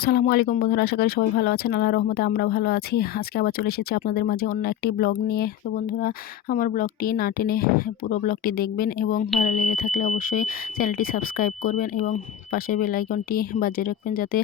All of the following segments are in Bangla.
আসসালামু আলাইকুম বন্ধুরা, আশা করি সবাই ভালো আছেন। আল্লাহর রহমতে আমরাও ভালো আছি। আজকে আবার চলে এসেছি আপনাদের মাঝে অন্য একটি ব্লগ নিয়ে। তো বন্ধুরা, আমার ব্লগটি না টেনে পুরো ব্লগটি দেখবেন এবং ভালো লেগে থাকলে অবশ্যই চ্যানেলটি সাবস্ক্রাইব করবেন এবং পাশের বেল আইকনটি বাজিয়ে রাখবেন, যাতে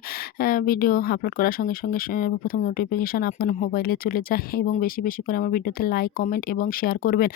ভিডিও আপলোড করার সঙ্গে সঙ্গে প্রথম নোটিফিকেশান আপনার মোবাইলে চলে যায়। এবং বেশি বেশি করে আমার ভিডিওতে লাইক, কমেন্ট এবং শেয়ার করবেন।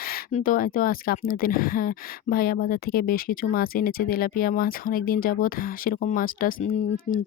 তো তো আজকে আপনাদের ভাইয়া বাজার থেকে বেশ কিছু মাছ এনেছে, তেলাপিয়া মাছ। অনেক দিন যাবৎ সেরকম মাছ টাছ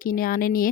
কিনে আনেনি।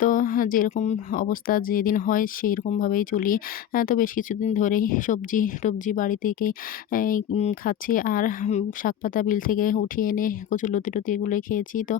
তো যেরকম অবস্থা যেদিন হয় সেইরকমভাবেই চলি। তো বেশ কিছুদিন ধরেই সবজি-টবজি বাড়ি থেকেই খাচ্ছি। আর শাকপাতা বিল থেকে উঠিয়ে এনে কচুরলতি-টতি এগুলোই খেয়েছি। তো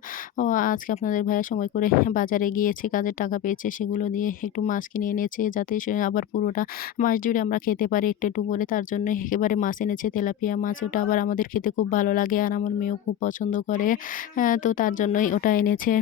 আজকে আপনাদের ভাইয়া সময় করে বাজারে গিয়েছে, কাজের টাকা পেয়েছে, সেগুলো দিয়ে একটু মাছ কিনে এনেছে, যাতে সে আবার পুরোটা মাস জুড়ে আমরা খেতে পারি একটু একটু করে। তার জন্য একেবারে মাছ এনেছে, তেলাপিয়া মাছ। ওটা আবার আমাদের খেতে খুব ভালো লাগে আর আমার মেয়েও খুব পছন্দ করে। তো তার জন্যই ওটা এনেছে।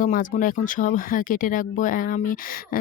তো মাছগুলো এখন সব কেটে রাখবো। আমি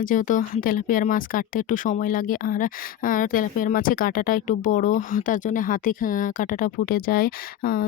যেহেতু তেলাপিয়ার মাছ কাটতে একটু সময় লাগে, আর তেলাপিয়ার মাছের কাঁটাটা একটু বড়, তার জন্য হাতে কাঁটাটা ফুটে যায়।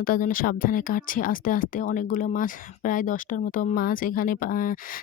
তার জন্য সাবধানে কাটছি আস্তে আস্তে। অনেকগুলো মাছ, প্রায় ১০টার মতো মাছ এখানে,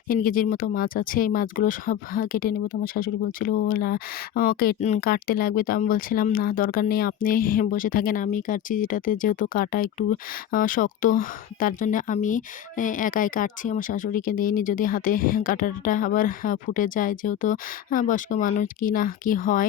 ৩ কেজির মতো মাছ আছে। এই মাছগুলো সব কেটে নেব। তো আমার শাশুড়ি বলছিল, না কাটতে লাগবে। তো আমি বলছিলাম, না দরকার নেই, আপনি বসে থাকেন, আমিই কাটছি। যেহেতু কাটা একটু শক্ত, তার জন্য আমি একাই কাটছি, আমার শাশুড়িকে দেইনি। যদি হাতে কাঁটাটা আবার ফুটে যায়, যেহেতু বয়স্ক মানুষ কি না কি হয়।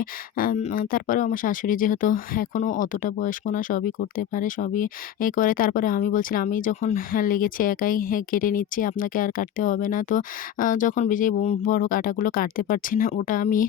তারপরেও আমার শাশুড়ি যেহেতু এখনও অতটা বয়স্ক না, সবই করতে পারে, সবই করে। তারপরে আমি বলছিলাম, আমি যখন লেগেছি একাই কেটে নিচ্ছি, আপনাকে আর কাটতে হবে না। তো যখন যে বড় কাঁটাগুলো কাটতে পারছি না, ওটা আমি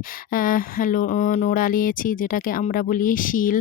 নোড়া নিয়েছি, যেটাকে আমরা বলি শিল।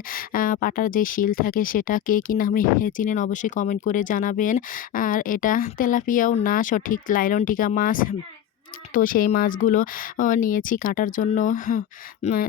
পাটার যে শিল থাকে, সেটা কে কি নামে চিনেন অবশ্যই কমেন্ট করে জানাবেন। আর এটা তেলাপিয়াও না, সঠিক লাইলনটিকা মাছ। তো সেই মাছগুলো নিয়েছি কাটার জন্য।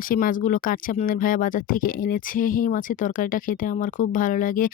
সেই মাছগুলো কাটছি। আপনাদের ভাইয়া বাজার থেকে এনেছে। এই মাছের তরকারিটা খেতে আমার খুব ভালো লাগে।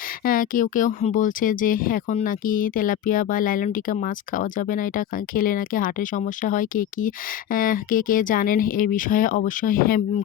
কেউ কেউ বলছে যে এখন নাকি তেলাপিয়া বা লাইলনটিকা মাছ খাওয়া যাবে না, এটা খেলে নাকি হার্টের সমস্যা হয়। কে জানেন এই বিষয়ে অবশ্যই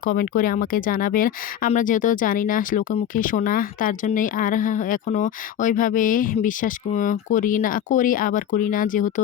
কমেন্ট করে আমাকে জানাবেন। আমরা যেহেতু জানি না, লোকে মুখে শোনা, তার জন্যই আর এখনও ওইভাবে বিশ্বাস করি আবার করি না। যেহেতু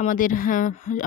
আমাদের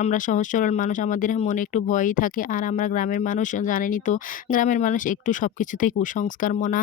আমরা সহজ সরল মানুষ, আমাদের মনে একটু ভয়ই থাকে। আর আমরা গ্রামের মানুষ, জানেনই তো, গ্রামের মানুষ একটু সব কিছুতেই কুসংস্কার মনা।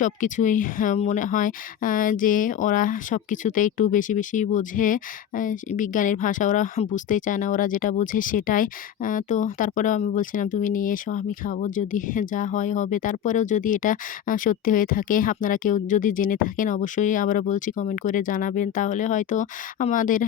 সব কিছুই মনে হয় যে ওরা সব কিছুতে একটু বেশি বেশি বোঝে। বিজ্ঞানের ভাষা ওরা বুঝতেই চায় না, ওরা যেটা বোঝে সেটাই। তো তারপরেও আমি বলছিলাম, তুমি নিয়ে এসো, আমি খাবো, যদি যা হয় হবে। তারপরেও যদি এটা সত্যি হয়ে থাকে, আপনারা কেউ যদি জেনে থাকেন, অবশ্যই আবারও বলছি কমেন্ট করে জানাবেন। তাহলে হয়তো আমাদের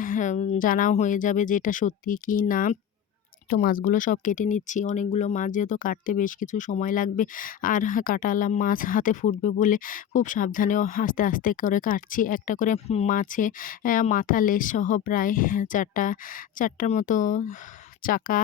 জানাও হয়ে যাবে যে এটা সত্যি কি না। তো মাছগুলো সব কেটে নিচ্ছি। অনেকগুলো মাছ যেহেতু, কাটতে বেশ কিছু সময় লাগবে। আর কাঁটাওয়ালা মাছ হাতে ফুটবে বলে খুব সাবধানে ও আস্তে আস্তে করে কাটছি। একটা করে মাছে মাথা, লেজ সহ প্রায় ৪টার মতো চাকা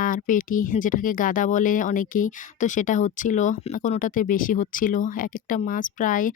আর পেটি, যেটাকে গাদা বলে অনেকেই। তো সেটা হচ্ছিল, কোনোটাতে বেশি হচ্ছিল। একেকটা মাছ প্রায়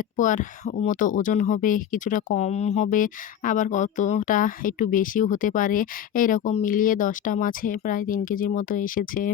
১ পোয়ার মতো ওজন হবে, কিছুটা কম হবে, আবার কতটা একটু বেশিও হতে পারে। এইরকম মিলিয়ে ১০টা মাছে প্রায় ৩ কেজির মতো এসেছে।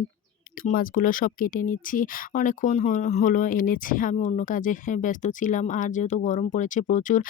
মাছগুলো সব কেটে নিচ্ছি। অনেকক্ষণ হলো এনেছে, আমি অন্য কাজে ব্যস্ত ছিলাম। আর যেহেতু গরম পড়েছে প্রচুর,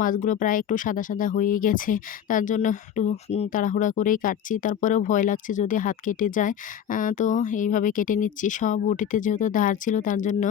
মাছগুলো প্রায় একটু সাদা সাদা হয়েই গেছে। তার জন্য একটু তাড়াহুড়া করেই কাটছি। তারপরেও ভয় লাগছে যদি হাত কেটে যায়। তো এইভাবে কেটে নিচ্ছি। সব বটিতে যেহেতু ধার ছিল, তার জন্য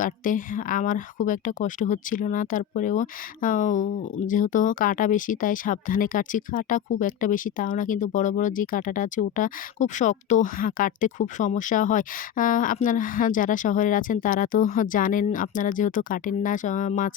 কাটতে আমার খুব একটা কষ্ট হচ্ছিল না। তারপরেও যেহেতু কাঁটা বেশি, তাই সাবধানে কাটছি। কাঁটা খুব একটা বেশি তাও না, কিন্তু বড় বড় যে কাঁটাটা আছে ওটা খুব শক্ত, কাটতে খুব সমস্যা হয়। আপনারা যারা শহরে আছেন তারা তো জানেন, আপনারা যেহেতু কাটেন না, মাছ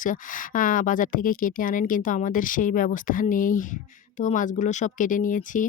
বাজার থেকে কেটে আনেন, কিন্তু আমাদের সেই ব্যবস্থা নেই। তো মাছগুলো সব কেটে নিয়েছি।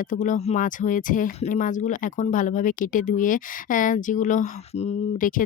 এতগুলো মাছ হয়েছে। এই মাছগুলো এখন ভালোভাবে কেটে ধুয়ে যেগুলো রেখে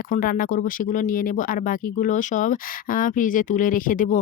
এখন রান্না করব সেগুলো নিয়ে নেব। আর বাকিগুলো সব ফ্রিজে তুলে রেখে দেব।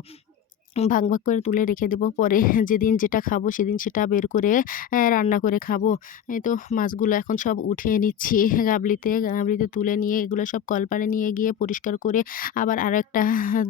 ভাগ ভাগ করে তুলে রেখে দেবো। পরে যেদিন যেটা খাবো সেদিন সেটা বের করে রান্না করে খাবো। এই তো মাছগুলো এখন সব উঠিয়ে নিচ্ছি গাবলিতে তুলে নিয়ে এগুলো সব কলপাড়ে নিয়ে গিয়ে পরিষ্কার করে আবার আরেকটা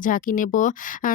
ঝাঁকি নেব,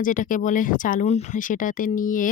যেটাকে বলে চালুন। সেটাতে নিয়ে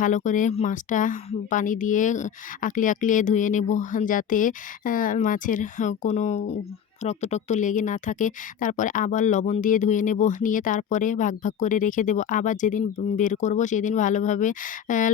ভালো করে মাছটা পানি দিয়ে আঁকলিয়ে আঁকলিয়ে ধুয়ে নেব, যাতে মাছের কোনো রক্ত টক্ত লেগে না থাকে। তারপরে আবার লবণ দিয়ে ধুয়ে নেব। নিয়ে তারপরে ভাগ, ভাগ করে রেখে দেব। আবার যেদিন বের করব সেদিন ভালোভাবে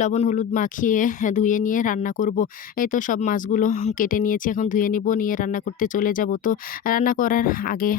লবণ হলুদ মাখিয়ে ধুয়ে নিয়ে রান্না করব। এই তো সব মাছগুলো কেটে নিয়েছি। এখন ধুয়ে নিব, নিয়ে রান্না করতে চলে যাব। তো রান্না করার আগে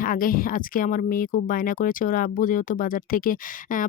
আজকে আমার মেয়ে খুব বায়না করেছে। ওর আব্বু যেহেতু বাজার থেকে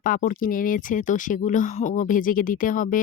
পাঁপড় কিনে এনেছে, তো সেগুলো ও ভেজে দিতে হবে।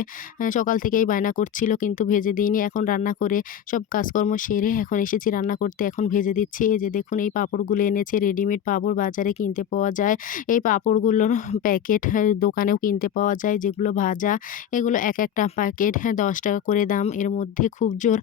সকাল থেকেই বায়না করছিল কিন্তু ভেজে দিইনি। এখন রান্না করে সব কাজকর্ম সেরে এখন এসেছি রান্না করতে। এখন ভেজে দিচ্ছি। এই যে দেখুন, এই পাঁপড়গুলো এনেছে, রেডিমেড পাঁপড় বাজারে কিনতে পাওয়া যায়। এই পাঁপড়গুলোর প্যাকেট দোকানেও কিনতে পাওয়া যায়, যেগুলো ভাজা। এগুলো এক একটা প্যাকেট ১০ টাকা করে দাম। এর মধ্যে খুব জোর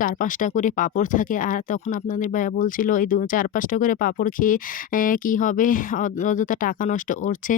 ৪-৫ টা করে পাঁপড় থাকে। আর তখন আপনাদের ভাইয়া বলছিল এই ৪-৫ টা করে পাঁপড় খেয়ে কি হবে? অযথা টাকা নষ্ট করছে।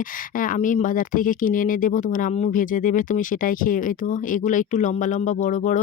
আমি বাজার থেকে কিনে এনে দেবো, তোমার আম্মু ভেজে দেবে, তুমি সেটাই খেয়ে। এই তো এগুলো একটু লম্বা, লম্বা বড়, বড়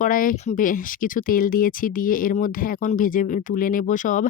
কড়াইয়ে বেশ কিছু তেল দিয়েছি। দিয়ে এর মধ্যে এখন ভেজে তুলে নেব সব।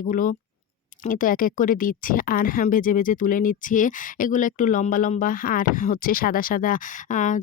এগুলো এই তো এক, এক করে দিচ্ছি আর ভেজে, ভেজে তুলে নিচ্ছি। এগুলো একটু লম্বা, লম্বা আর হচ্ছে সাদা, সাদা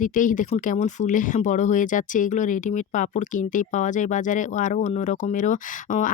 দিতেই দেখুন কেমন ফুলে বড় হয়ে যাচ্ছে। এগুলো রেডিমেড পাঁপড় কিনতেই পাওয়া যায় বাজারে। আরও অন্য রকমেরও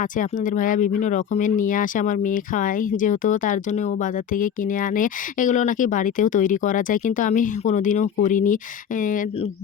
আছে। আপনাদের ভাইয়া বিভিন্ন রকমের নিয়ে আসে, আমার মেয়ে খায় যেহেতু, তার জন্য ও বাজার থেকে কিনে আনে। এগুলো নাকি বাড়িতেও তৈরি করা যায়, কিন্তু আমি কোনোদিনও করিনি।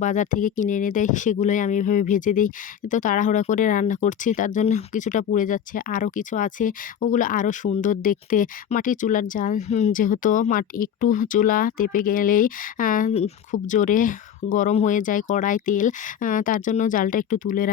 বাজার থেকে কিনে এনে দেয়, সেগুলোই আমি এভাবে ভেজে দিই। তো তাড়াহুড়া করে রান্না করছি, তার জন্য কিছুটা পুড়ে যাচ্ছে। আরও কিছু আছে, ওগুলো আরও সুন্দর দেখতে। মাটির চুলার জাল যেহেতু একটু চুলা তেপে গেলেই খুব জোরে গরম হয়ে যায় কড়াই তেল। তার জন্য জালটা একটু তুলে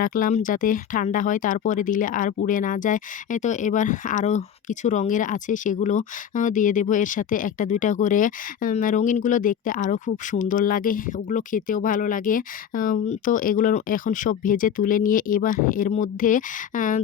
রাখলাম যাতে ঠান্ডা হয়, তারপরে দিলে আর পুড়ে না যায়। এই তো এবার আরও কিছু রঙের আছে, সেগুলো দিয়ে দেবো এর সাথে ১টা ২টা করে। রঙিনগুলো দেখতে আরও খুব সুন্দর লাগে, ওগুলো খেতেও ভালো লাগে। তো এগুলো এখন সব ভেজে তুলে নিয়ে এবার এর মধ্যে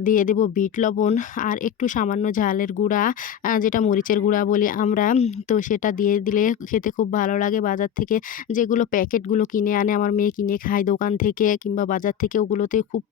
দিয়ে দেবো বিট লবণ আর একটু সামান্য ঝালের গুঁড়া, যেটা মরিচের গুঁড়া বলি আমরা। তো সেটা দিয়ে দিলে খেতে খুব ভালো লাগে। বাজার থেকে যেগুলো প্যাকেটগুলো কিনে আনে আমার মেয়ে, কিনে খায় দোকান থেকে কিংবা বাজার থেকে, ওগুলোতে খুব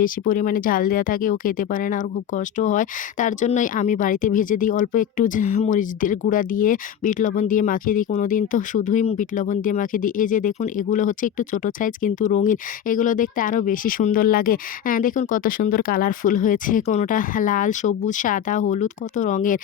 বেশি পরিমাণে ঝাল দেওয়া থাকে, ও খেতে পারে না, ওর খুব কষ্ট হয়। তার জন্যই আমি বাড়িতে ভেজে দিই, অল্প একটু মরিচের গুঁড়া দিয়ে বিট লবণ দিয়ে মাখিয়ে দিই। কোনোদিন তো শুধুই বিট লবণ দিয়ে মাখিয়ে দিই। এই যে দেখুন, এগুলো হচ্ছে একটু ছোটো সাইজ কিন্তু রঙিন। এগুলো দেখতে আরও বেশি সুন্দর লাগে। দেখুন কত সুন্দর কালারফুল হয়েছে, কোনোটা লাল, সবুজ, সাদা, হলুদ, কত রঙের।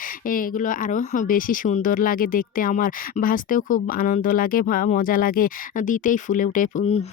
এগুলো আরও বেশি সুন্দর লাগে দেখতে আমার। ভাজতেও খুব আনন্দ লাগে, মজা লাগে। দিতেই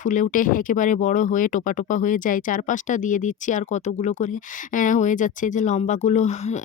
ফুলে উঠে একেবারে বড় হয়ে টোপা, টোপা হয়ে যায়। ৪-৫ টা দিয়ে দিচ্ছি আর কতগুলো করে হয়ে যাচ্ছে। যে লম্বাগুলো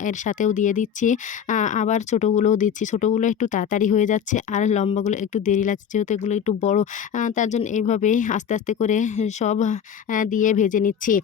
এর সাথেও দিয়ে দিচ্ছি। আবার ছোটোগুলোও দিচ্ছি। ছোটোগুলো একটু তাড়াতাড়ি হয়ে যাচ্ছে আর লম্বাগুলো একটু দেরি লাগছে, যেহেতু এগুলো একটু বড়। তার জন্য এইভাবেই আস্তে, আস্তে করে সব দিয়ে ভেজে নিচ্ছি।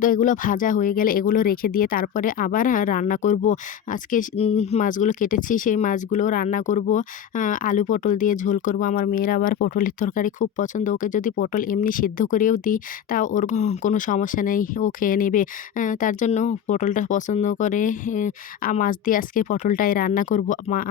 তো এগুলো ভাজা হয়ে গেলে এগুলো রেখে দিয়ে তারপরে আবার রান্না করব। আজকে মাছগুলো কেটেছি, সেই মাছগুলো রান্না করব। আলু পটল দিয়ে ঝোল করব। আমার মেয়ের আবার পটলের তরকারি খুব পছন্দ। ওকে যদি পটল এমনি সিদ্ধ করেও দিই তাও ওর কোনো সমস্যা নেই, ও খেয়ে নেবে। তার জন্য পটলটা পছন্দ করে। মাছ দিয়ে আজকে পটলটাই রান্না করব।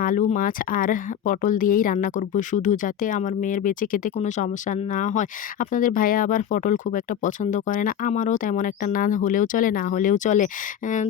আলু, মাছ আর পটল দিয়েই রান্না করব শুধু, যাতে আমার মেয়ের বেঁচে খেতে কোনো সমস্যা না হয়। আপনাদের ভাইয়া আবার পটল খুব একটা পছন্দ করে না। আমারও তেমন একটা না হলেও চলে, না হলেও চলে। অ্যাম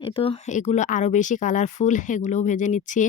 এ তো এগুলো আরও বেশি কালারফুল, এগুলোও ভেজে নিচ্ছি।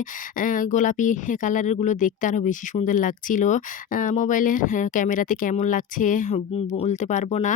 গোলাপি কালারেরগুলো দেখতে আরও বেশি সুন্দর লাগছিল। মোবাইলের ক্যামেরাতে কেমন লাগছে বলতে পারবো না।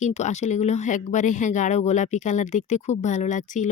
কিন্তু আসলে এগুলো একবারে গাঢ় গোলাপি কালার, দেখতে খুব ভালো লাগছিল।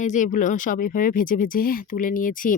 এই যে এগুলো সব এভাবে ভেজে, ভেজে তুলে নিয়েছি।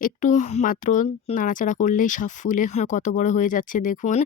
একটু মাত্র নাড়াচাড়া করলেই সব ফুলে কত বড় হয়ে যাচ্ছে দেখুন।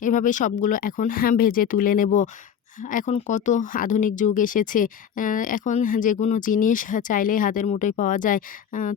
এভাবেই সবগুলো এখন ভেজে তুলে নেব। এখন কত আধুনিক যুগ এসেছে। এখন যেকোনো জিনিস চাইলেই হাতের মুঠোয় পাওয়া যায়।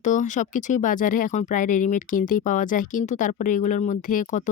তো সবকিছুই বাজারে এখন প্রায় রেডিমেড কিনতেই পাওয়া যায়। কিন্তু তারপরে এগুলোর মধ্যে কত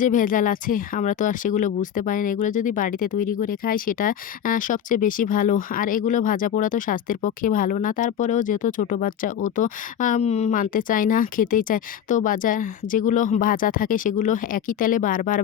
যে ভেজাল আছে আমরা তো আর সেগুলো বুঝতে পারি না। এগুলো যদি বাড়িতে তৈরি করে খাই সেটা সবচেয়ে বেশি ভালো। আর এগুলো ভাজা পোড়া তো স্বাস্থ্যের পক্ষে ভালো না। তারপরেও যেহেতু ছোটো বাচ্চা, ও তো মানতে চায় না, খেতেই চায়। তো যেগুলো ভাজা থাকে সেগুলো একই তেলে বারবার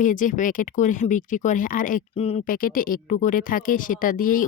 ভেজে প্যাকেট করে বিক্রি করে। আর প্যাকেটে একটু করে থাকে সেটা দিয়েই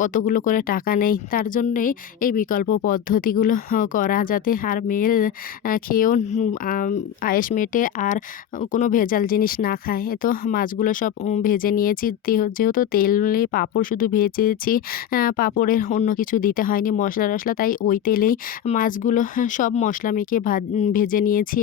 কতগুলো করে টাকা নেয়। তার জন্যেই এই বিকল্প পদ্ধতিগুলো করা, যাতে আর মেয়ের খেয়েও আয়েশ মেটে আর কোনো ভেজাল জিনিস না খায়। তো মাছগুলো সব ভেজে নিয়েছি। যেহেতু তেলে পাঁপড় শুধু ভেজেছি, পাঁপড়ে অন্য কিছু দিতে হয়নি মশলা-টশলা, তাই ওই তেলেই মাছগুলো সব মশলা মেখে ভেজে নিয়েছি।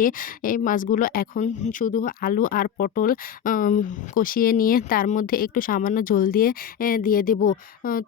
এই মাছগুলো এখন শুধু আলু আর পটল কষিয়ে নিয়ে তার মধ্যে একটু সামান্য ঝোল দিয়ে দিয়ে দেবো।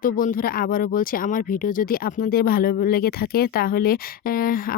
তো বন্ধুরা, আবারও বলছি, আমার ভিডিও যদি আপনাদের ভালো লেগে থাকে তাহলে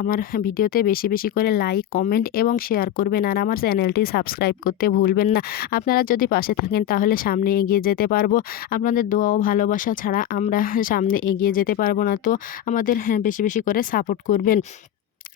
আমার ভিডিওতে বেশি বেশি করে লাইক, কমেন্ট এবং শেয়ার করবেন, আর আমার চ্যানেলটি সাবস্ক্রাইব করতে ভুলবেন না। আপনারা যদি পাশে থাকেন তাহলে সামনে এগিয়ে যেতে পারবো। আপনাদের দোয়া ও ভালোবাসা ছাড়া আমরা সামনে এগিয়ে যেতে পারবো না। তো আমাদের বেশি বেশি করে সাপোর্ট করবেন।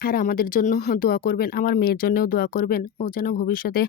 আর আমাদের জন্য দোয়া করবেন, আমার মেয়ের জন্যও দোয়া করবেন। ও যেন ভবিষ্যতে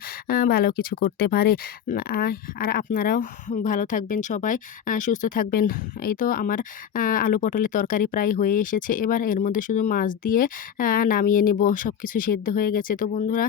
ভালো কিছু করতে পারে। আর আপনারাও ভালো থাকবেন সবাই, সুস্থ থাকবেন। এই তো আমার আলু পটলের তরকারি প্রায় হয়ে এসেছে। এবার এর মধ্যে শুধু মাছ দিয়ে নামিয়ে নেব। সব কিছু সেদ্ধ হয়ে গেছে। তো বন্ধুরা,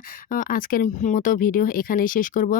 আজকের মতো ভিডিও এখানেই শেষ করব।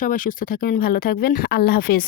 সবাই সুস্থ থাকবেন, ভালো থাকবেন। আল্লাহ হাফেজ।